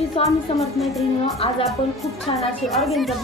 श्री स्वामी समर्थ मैत्रिणींनो, आज आपण खूप छान अशी ऑर्गेन्झा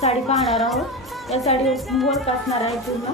साडी पाहणार आहोत। या साडीवर वर्क असणार आहे, पूर्ण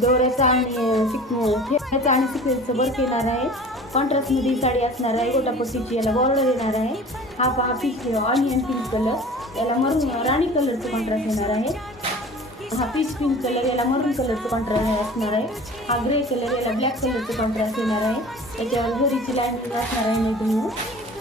दोऱ्याचा आणि खेळाचा आणि सिक्वेन्सचं वर्क येणार आहे। कॉन्ट्रास्टमध्ये ही साडी असणार आहे। गोटापट्टीची याला बॉर्डर येणार आहे। हा पहा पीच ऑनियन पिंक कलर, याला मरून राणी कलरचं कॉन्ट्रास्ट येणार आहे। हा पीच पिंक कलर, याला मरून कलरचं कॉन्ट्रास्ट असणार आहे। हा ग्रे कलर, याला ब्लॅक कलरचं कॉन्ट्रास्ट येणार आहे। याच्यावर घरीची लाईनिंग असणार आहे मैत्रिणींनो।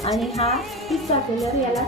आणि हा पिस्ता कलर, याला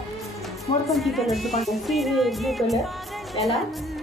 मोरपंखी कलरचं कॉन्ट्रास्ट, सी ब्लू कलर, याला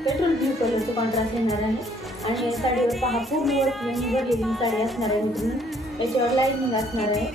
पेट्रोल ब्लू कलरचं कॉन्ट्रास्ट येणार आहे। आणि या साडीवर पहा पूर्ण वर्क भरलेली साडी असणार आहे मैत्रिणींनो। याच्यावर लाईनिंग असणार आहे।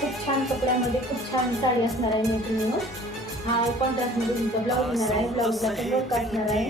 खूप छान कपड्यामध्ये खूप छान साडी असणार आहे मैत्रिणींनो। हा कॉन्ट्रास्टमध्ये तुमचा ब्लाऊज येणार आहे। ब्लाऊजला पण वर्क असणार आहे।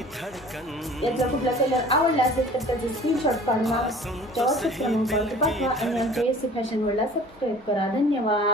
यातला कुठला कलर आवडला असेल तर त्याचे स्क्रीनशॉट काढून व्हॉट्सअप क्रमांकावर पाठवा आणि आमच्या एसी फॅशन वर्ल्डला सबस्क्राईब करा। धन्यवाद।